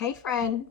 Hey friend.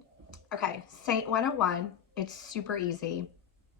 Okay, Saint 101. It's super easy,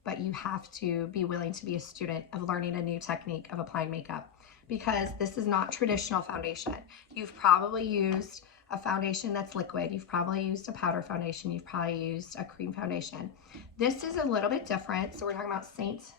but you have to be willing to be a student of learning a new technique of applying makeup because this is not traditional foundation. You've probably used a foundation that's liquid. You've probably used a powder foundation. You've probably used a cream foundation. This is a little bit different. So we're talking about Saint,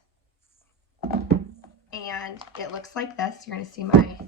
and it looks like this. You're going to see my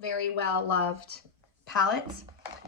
very well loved palette,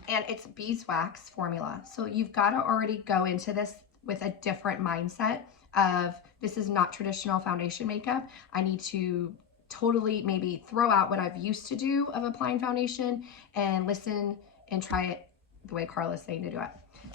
and it's beeswax formula. So you've got to already go into this with a different mindset of this is not traditional foundation makeup. I need to totally maybe throw out what I've used to do of applying foundation and listen and try it the way Carla's saying to do it.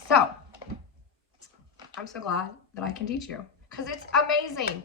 So I'm so glad that I can teach you because it's amazing.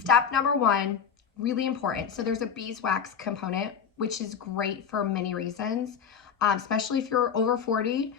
Step number one, really important. So there's a beeswax component, which is great for many reasons, especially if you're over 40.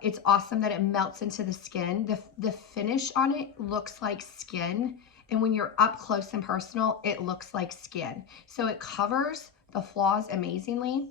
It's awesome that it melts into the skin. The finish on it looks like skin. And when you're up close and personal, it looks like skin. So it covers the flaws amazingly,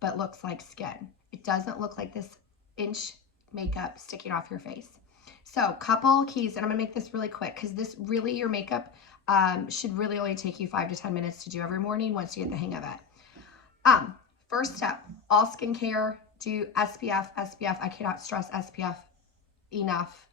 but looks like skin. It doesn't look like this inch makeup sticking off your face. So couple keys, and I'm gonna make this really quick because this really, your makeup should really only take you 5 to 10 minutes to do every morning once you get the hang of it. First step, all skincare, do SPF. I cannot stress SPF enough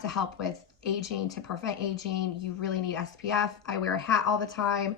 to help with aging, to prevent aging. You really need SPF. I wear a hat all the time.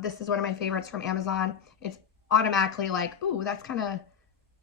This is one of my favorites from Amazon. It's automatically like, ooh, that's kind of,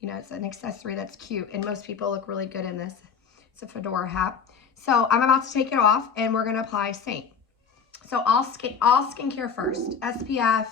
it's an accessory that's cute. And most people look really good in this. It's a fedora hat. So I'm about to take it off and we're gonna apply Saint. So all skincare first, SPF,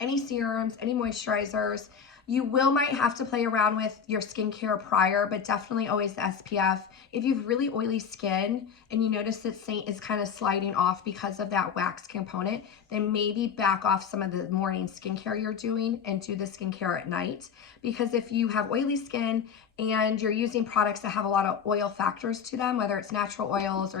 any serums, any moisturizers. You might have to play around with your skincare prior, but definitely always the SPF. If you have really oily skin and you notice that Saint is kind of sliding off because of that wax component, then maybe back off some of the morning skincare you're doing and do the skincare at night. Because if you have oily skin and you're using products that have a lot of oil factors to them, whether it's natural oils or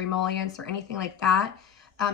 emollients or anything like that,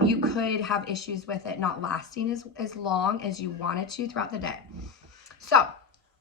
you could have issues with it not lasting as long as you want it to throughout the day. So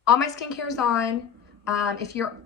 all my skincare is on.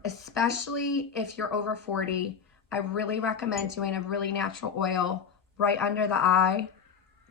Especially if you're over 40, I really recommend doing a really natural oil right under the eye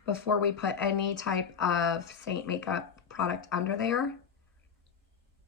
before we put any type of Saint makeup product under there.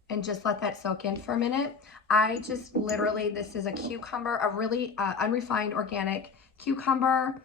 And just let that soak in for a minute. I just literally, this is a cucumber, a really unrefined organic cucumber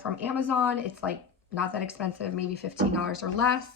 from Amazon. It's like not that expensive, maybe $15 or less.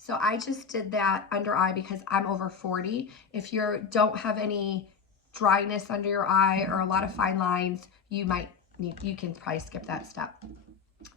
So I just did that under eye because I'm over 40. If you don't have any dryness under your eye or a lot of fine lines, you can probably skip that step.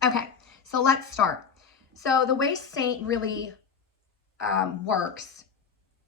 Okay, so let's start. So the way Saint really works,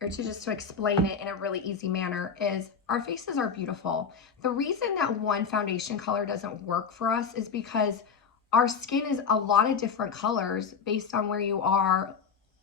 or to explain it in a really easy manner, is our faces are beautiful. The reason that one foundation color doesn't work for us is because our skin is a lot of different colors based on where you are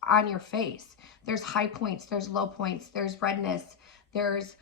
on your face. There's high points, there's low points, there's redness, there's,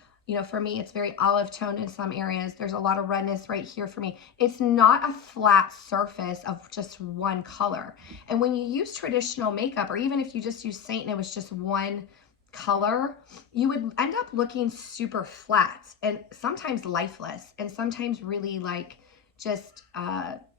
for me, it's very olive toned in some areas. There's a lot of redness right here for me. It's not a flat surface of just one color. And when you use traditional makeup, or even if you just use Saint and it was just one color, you would end up looking super flat and sometimes lifeless and sometimes really like just,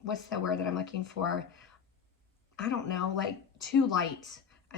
what's the word that I'm looking for? I don't know, like too light.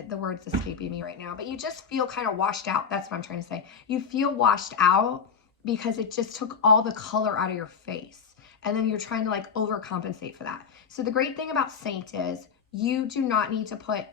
The word's escaping me right now, but you just feel kind of washed out. That's what I'm trying to say. You feel washed out because it just took all the color out of your face. And then you're trying to like overcompensate for that. So the great thing about Saint is you do not need to put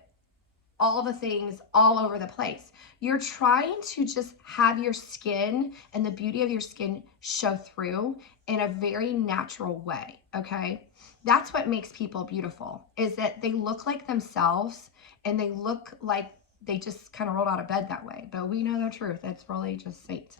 all the things all over the place. You're trying to just have your skin and the beauty of your skin show through in a very natural way, okay? That's what makes people beautiful, is that they look like themselves and they look like they just kind of rolled out of bed that way. But we know the truth. It's really just Saint.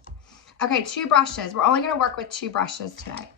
Okay, 2 brushes. We're only going to work with 2 brushes today.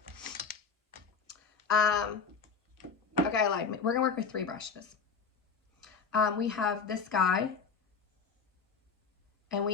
Okay, I lied. We're going to work with 3 brushes. We have this guy, and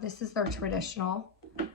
this is their traditional.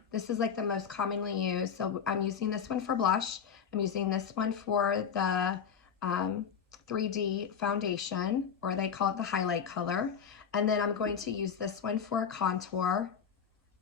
This is like the most commonly used. So I'm using this one for blush. I'm using this one for the 3D foundation, or they call it the highlight color. And then I'm going to use this one for contour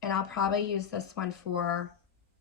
and I'll probably use this one for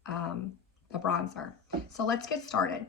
the bronzer. So let's get started.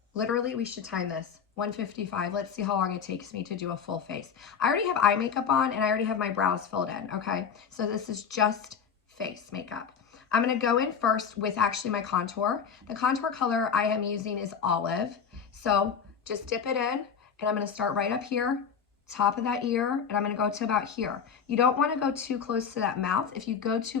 Literally, we should time this. 1:55. Let's see how long it takes me to do a full face. I already have eye makeup on and I already have my brows filled in, okay? So this is just face makeup. I'm gonna go in first with actually my contour. The contour color I am using is olive. So just dip it in and I'm gonna start right up here, top of that ear, and I'm gonna go to about here. You don't wanna go too close to that mouth. If you go too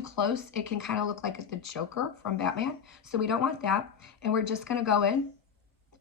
close, it can kind of look like the Joker from Batman. So we don't want that. And we're just gonna go in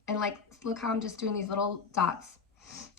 and like, look how I'm just doing these little dots.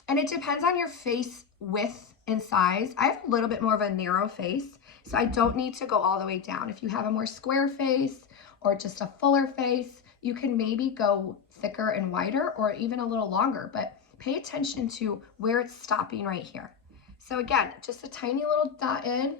And it depends on your face width and size. I have a little bit more of a narrow face, so I don't need to go all the way down. If you have a more square face or just a fuller face, you can maybe go thicker and wider or even a little longer, but pay attention to where it's stopping right here. So again, just a tiny little dot in,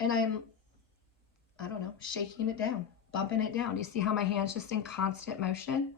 and I don't know, shaking it down, bumping it down. You see how my hand's just in constant motion?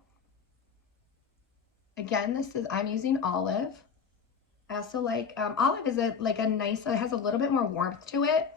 Again, I'm using olive. I also like, olive is a nice, it has a little bit more warmth to it.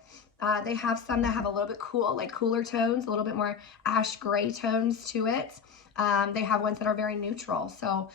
They have some that have a little bit cooler tones, a little bit more ash gray tones to it. They have ones that are very neutral. So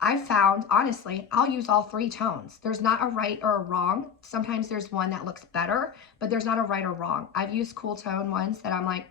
I found, honestly, I'll use all three tones. There's not a right or a wrong. Sometimes there's one that looks better, but there's not a right or wrong. I've used cool tone ones that I'm like,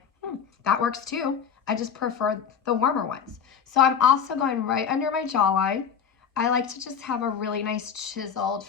that works too. I just prefer the warmer ones. So I'm also going right under my jawline. I like to just have a really nice chiseled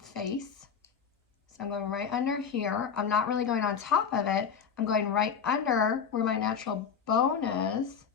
face. So I'm going right under here. I'm not really going on top of it. I'm going right under where my natural bone is.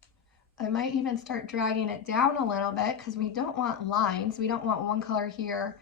I might even start dragging it down a little bit because we don't want lines. We don't want one color here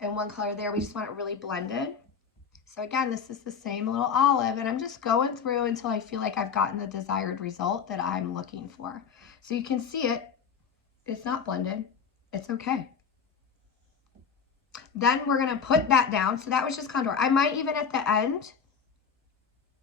and one color there. We just want it really blended. So again, this is the same little olive, and I'm just going through until I feel like I've gotten the desired result that I'm looking for. So you can see it. It's not blended. It's okay. Then we're going to put that down. So that was just contour. I might even at the end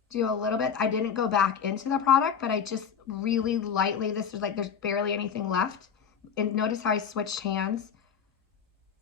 do a little bit. I didn't go back into the product, but I just really lightly, this is like there's barely anything left. And notice how I switched hands.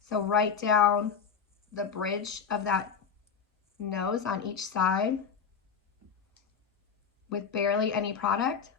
So right down the bridge of that nose on each side with barely any product.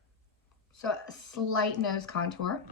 So a slight nose contour.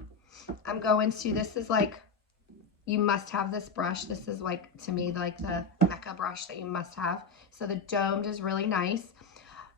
I'm going to, this is like, you must have this brush. This is like, to me, like the Mecca brush that you must have. So the domed is really nice.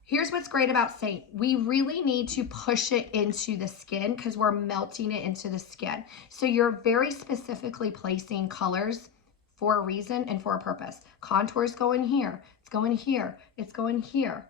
Here's what's great about Seint. We really need to push it into the skin because we're melting it into the skin. So you're very specifically placing colors for a reason and for a purpose. Contours go in here, it's going here, it's going here.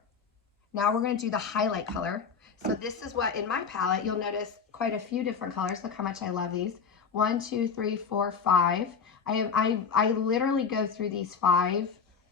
Now we're going to do the highlight color. So this is what, in my palette, you'll notice quite a few different colors. Look how much I love these. 1, 2, 3, 4, 5. I literally go through these 5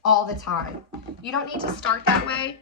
all the time. You don't need to start that way.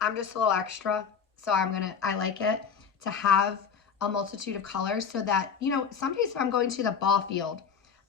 I'm just a little extra, so I like it to have a multitude of colors so that, you know, some days if I'm going to the ball field,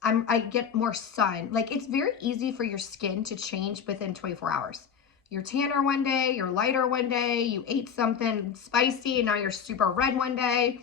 I get more sun. Like, it's very easy for your skin to change within 24 hours. You're tanner one day, you're lighter one day, you ate something spicy and now you're super red one day,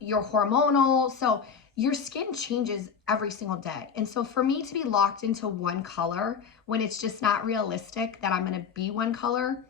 you're hormonal. So your skin changes every single day. And so for me to be locked into one color when it's just not realistic that I'm gonna be one color,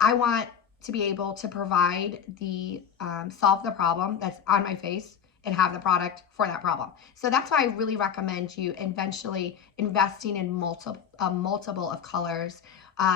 I want to be able to provide the, solve the problem that's on my face and have the product for that problem. So that's why I really recommend you eventually investing in multiple of colors,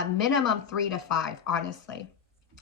minimum 3 to 5, honestly,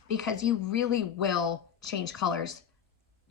because you really will change colors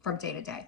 from day to day.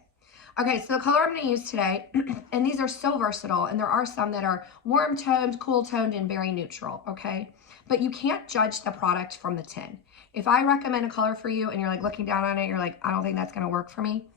Okay, so the color I'm going to use today, and these are so versatile, and there are some that are warm toned, cool toned, and very neutral, okay? But you can't judge the product from the tin. If I recommend a color for you and you're like looking down on it, you're like, I don't think that's going to work for me,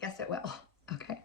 guess it will. Okay.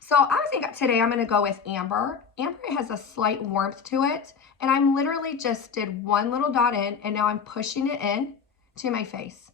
So I think today I'm going to go with amber. Amber has a slight warmth to it, and I'm literally just did one little dot in, and now I'm pushing it in to my face.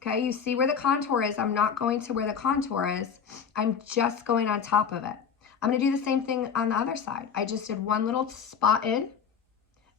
Okay, you see where the contour is. I'm not going to where the contour is. I'm just going on top of it. I'm going to do the same thing on the other side. I just did one little spot in,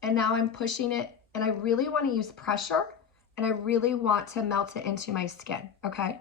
and now I'm pushing it, and I really want to use pressure, and I really want to melt it into my skin, okay?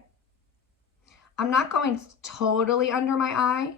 I'm not going totally under my eye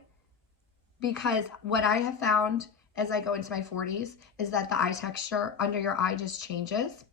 because what I have found as I go into my 40s is that the eye texture under your eye just changes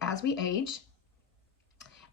as we age.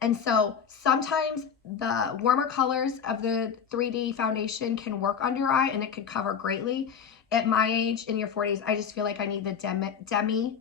And so sometimes the warmer colors of the 3D foundation can work under your eye and it could cover greatly. At my age, in your 40s, I just feel like I need the demi,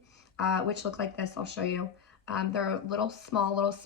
which look like this. I'll show you. They're little small, little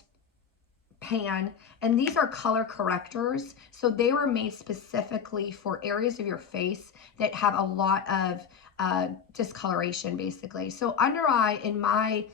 pan, and these are color correctors. So they were made specifically for areas of your face that have a lot of discoloration, basically. So under eye, in my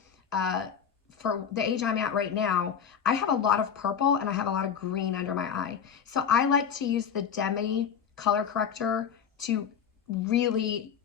for the age I'm at right now, I have a lot of purple and I have a lot of green under my eye. So I like to use the demi color corrector to really,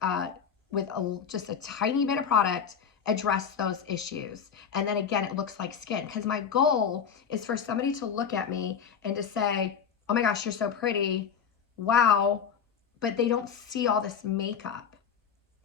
with just a tiny bit of product, address those issues. And then again, it looks like skin, because my goal is for somebody to look at me and to say, oh my gosh, you're so pretty, wow, but they don't see all this makeup.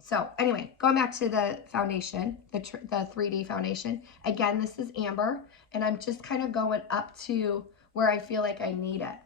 So anyway, going back to the foundation, the 3D foundation, again, this is amber, and I'm just kind of going up to where I feel like I need it.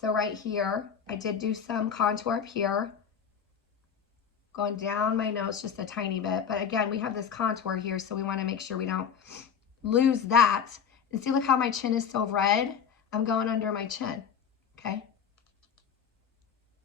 So right here, I did do some contour up here, going down my nose just a tiny bit. But again, we have this contour here, so we want to make sure we don't lose that. And see, look how my chin is so red. I'm going under my chin, okay?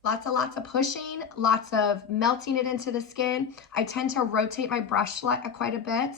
Lots of pushing, lots of melting it into the skin. I tend to rotate my brush quite a bit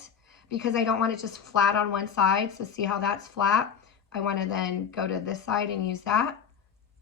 because I don't want it just flat on one side. So see how that's flat? I want to then go to this side and use that,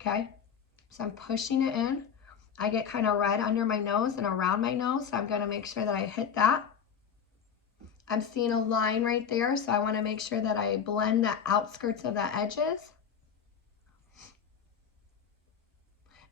okay? So I'm pushing it in. I get kind of red under my nose and around my nose, so I'm going to make sure that I hit that. I'm seeing a line right there, so I want to make sure that I blend the outskirts of the edges.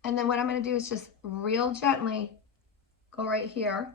And then what I'm going to do is just real gently go right here,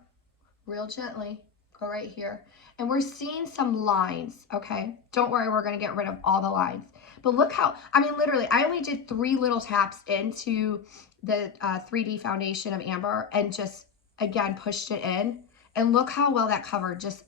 real gently go right here. And we're seeing some lines, okay? Don't worry, we're going to get rid of all the lines. But look how, I mean, literally, I only did 3 little taps into the 3D foundation of amber and just, again, pushed it in. And look how well that covered, just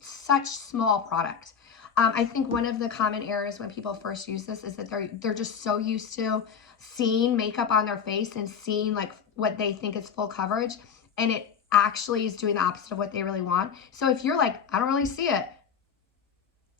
such small product. I think one of the common errors when people first use this is that they're just so used to seeing makeup on their face and seeing like what they think is full coverage, and it actually is doing the opposite of what they really want. So if you're like, I don't really see it,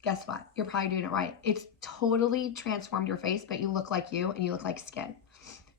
guess what? You're probably doing it right. It's totally transformed your face, but you look like you and you look like skin.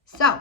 So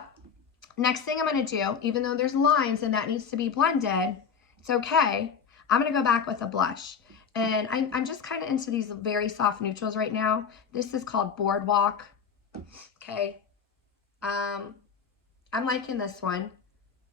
next thing I'm going to do, even though there's lines and that needs to be blended, it's okay. I'm going to go back with a blush. And I'm just kind of into these very soft neutrals right now. This is called Boardwalk. Okay. I'm liking this one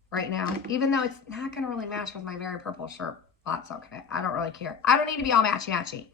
right now, even though it's not going to really match with my very purple shirt. That's okay. I don't really care. I don't need to be all matchy-matchy.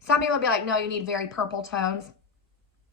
Some people will be like, no, you need very purple tones.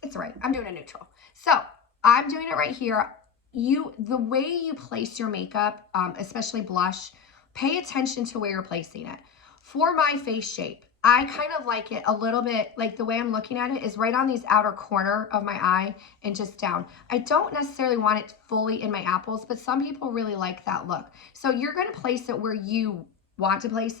It's right. I'm doing a neutral. So I'm doing it right here. The way you place your makeup, especially blush, pay attention to where you're placing it. For my face shape, I kind of like it a little bit, like the way I'm looking at it is right on these outer corner of my eye and just down. I don't necessarily want it fully in my apples, but some people really like that look. So you're going to place it where you want to place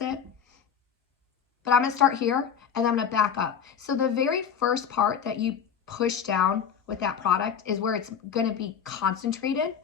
it. But I'm going to start here and I'm going to back up. So the very first part that you push down with that product is where it's going to be concentrated.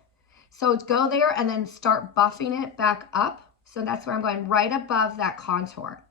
So go there and then start buffing it back up. So that's where I'm going, right above that contour.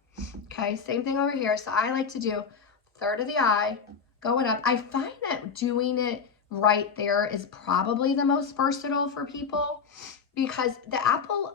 Okay, same thing over here. So I like to do third of the eye, going up. I find that doing it right there is probably the most versatile for people because the apples,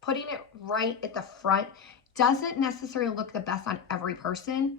putting it right at the front doesn't necessarily look the best on every person,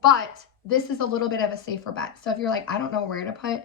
but this is a little bit of a safer bet. So if you're like, I don't know where to put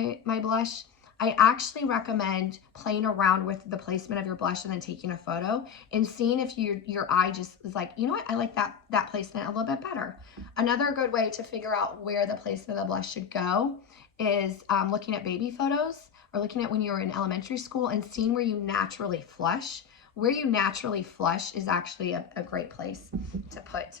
my blush, I actually recommend playing around with the placement of your blush and then taking a photo and seeing if your eye just is like, you know what, I like that placement a little bit better. Another good way to figure out where the placement of the blush should go is looking at baby photos or looking at when you were in elementary school and seeing where you naturally flush. Where you naturally flush is actually a great place to put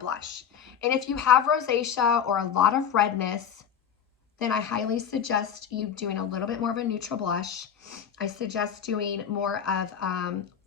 blush. And if you have rosacea or a lot of redness, then I highly suggest you doing a little bit more of a neutral blush. I suggest doing more of,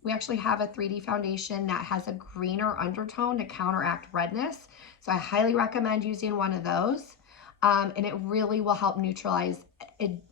we actually have a 3D foundation that has a greener undertone to counteract redness. So I highly recommend using one of those. And it really will help neutralize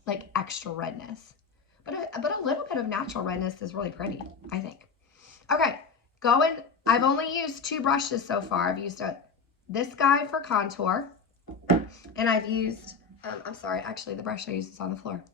like extra redness. but a little bit of natural redness is really pretty, I think. Okay, I've only used 2 brushes so far. I've used this guy for contour, and I've used, I'm sorry, actually the brush I used is on the floor.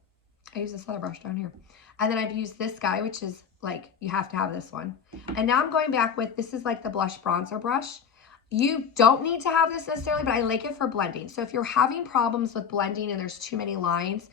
I use this other brush down here. And then I've used this guy, which is like, you have to have this one. And now I'm going back with, this is like the blush bronzer brush. You don't need to have this necessarily, but I like it for blending. So if you're having problems with blending and there's too many lines,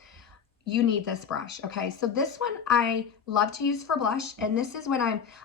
you need this brush, okay? So this one I love to use for blush, and this is when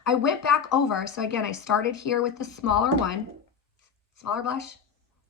I went back over. So again, I started here with the smaller one, smaller blush,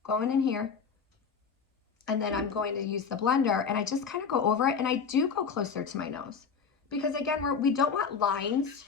going in here, and then I'm going to use the blender, and I just kind of go over it, and I do go closer to my nose. Because again, we don't want lines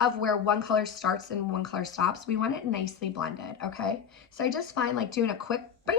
of where one color starts and one color stops. We want it nicely blended, okay? So I just find like doing a quick bam,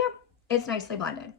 it's nicely blended.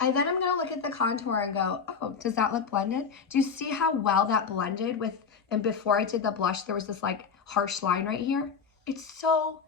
And then I'm gonna look at the contour and go, oh, does that look blended? Do you see how well that blended with, and before I did the blush, there was this like harsh line right here? It's so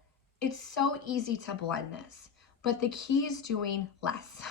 easy to blend this, but the key is doing less.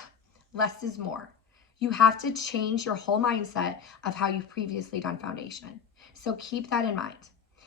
Less is more. You have to change your whole mindset of how you've previously done foundation. So keep that in mind.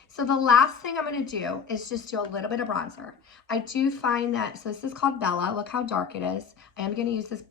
So the last thing I'm gonna do is just do a little bit of bronzer. I do find that, so this is called Bella. Look how dark it is. I am gonna use this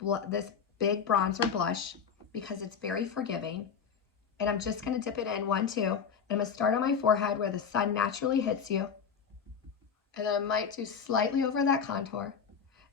big bronzer blush because it's very forgiving. And I'm just gonna dip it in 1, 2. And I'm gonna start on my forehead where the sun naturally hits you. And then I might do slightly over that contour.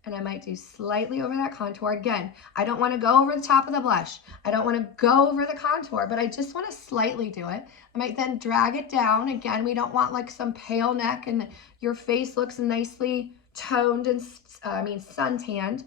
And I might do slightly over that contour. Again, I don't want to go over the top of the blush. I don't want to go over the contour, but I just want to slightly do it. I might then drag it down. Again, we don't want like some pale neck and your face looks nicely toned and, suntanned.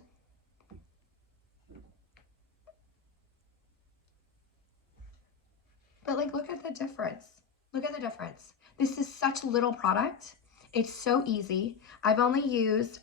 But like, look at the difference. Look at the difference. This is such little product. It's so easy. I've only used,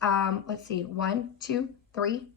let's see, 1, 2, 3,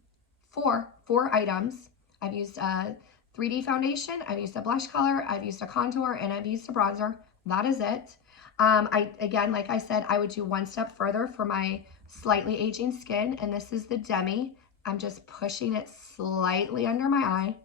4 items. I've used a 3D foundation, I've used a blush color, I've used a contour, and I've used a bronzer. That is it. Again, like I said, I would do 1 step further for my slightly aging skin, and this is the Demi. I'm just pushing it slightly under my eye.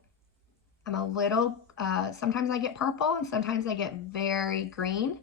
I'm a little, sometimes I get purple and sometimes I get very green.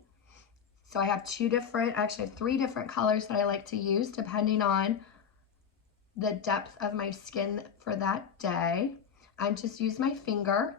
So I have 3 different colors that I like to use depending on the depth of my skin for that day. I just use my finger.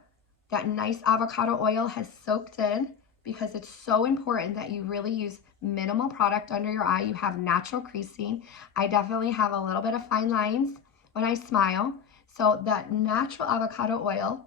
That nice avocado oil has soaked in because it's so important that you really use minimal product under your eye. You have natural creasing. I definitely have a little bit of fine lines when I smile. So that natural avocado oil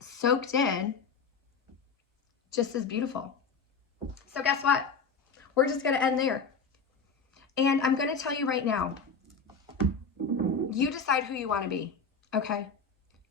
soaked in just is beautiful. So guess what? We're just going to end there. And I'm going to tell you right now, you decide who you want to be, okay?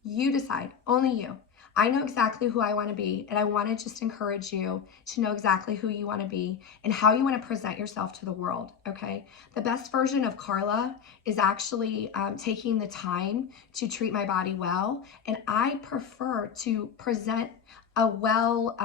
You decide, only you. I know exactly who I want to be, and I want to just encourage you to know exactly who you want to be and how you want to present yourself to the world, okay? The best version of Carla is actually taking the time to treat my body well, and I prefer to present a well,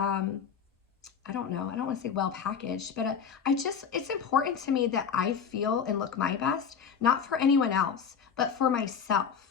I don't want to say well packaged, but it's important to me that I feel and look my best, not for anyone else, but for myself.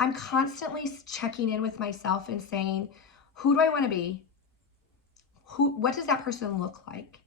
I'm constantly checking in with myself and saying, who do I want to be? What does that person look like?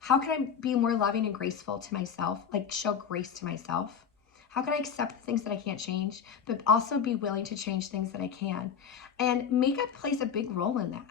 How can I be more loving and graceful to myself, like show grace to myself? How can I accept things that I can't change, but also be willing to change things that I can? And makeup plays a big role in that.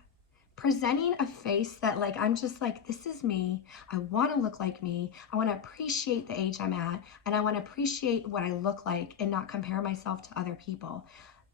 Presenting a face that like, I'm just like, this is me. I want to look like me. I want to appreciate the age I'm at, and I want to appreciate what I look like and not compare myself to other people.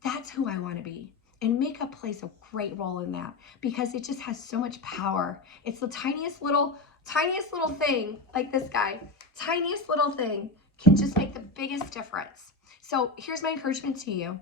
That's who I want to be. And makeup plays a great role in that because it just has so much power. It's the tiniest little thing, like this guy, tiniest little thing can just make the biggest difference. So here's my encouragement to you.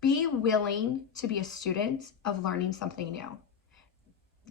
Be willing to be a student of learning something new.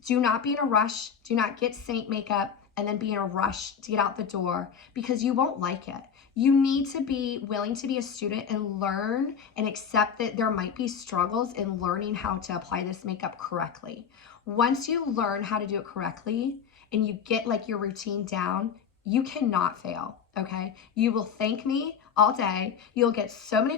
Do not be in a rush. Do not get Seint Makeup and then be in a rush to get out the door because you won't like it. You need to be willing to be a student and learn and accept that there might be struggles in learning how to apply this makeup correctly. Once you learn how to do it correctly and you get like your routine down, you cannot fail, okay? You will thank me all day. You'll get so many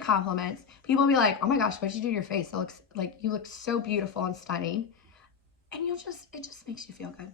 compliments. People will be like, oh my gosh, what did you do to your face? It looks like you look so beautiful and stunning. And it just makes you feel good.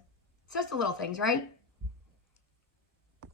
So it's the little things, right?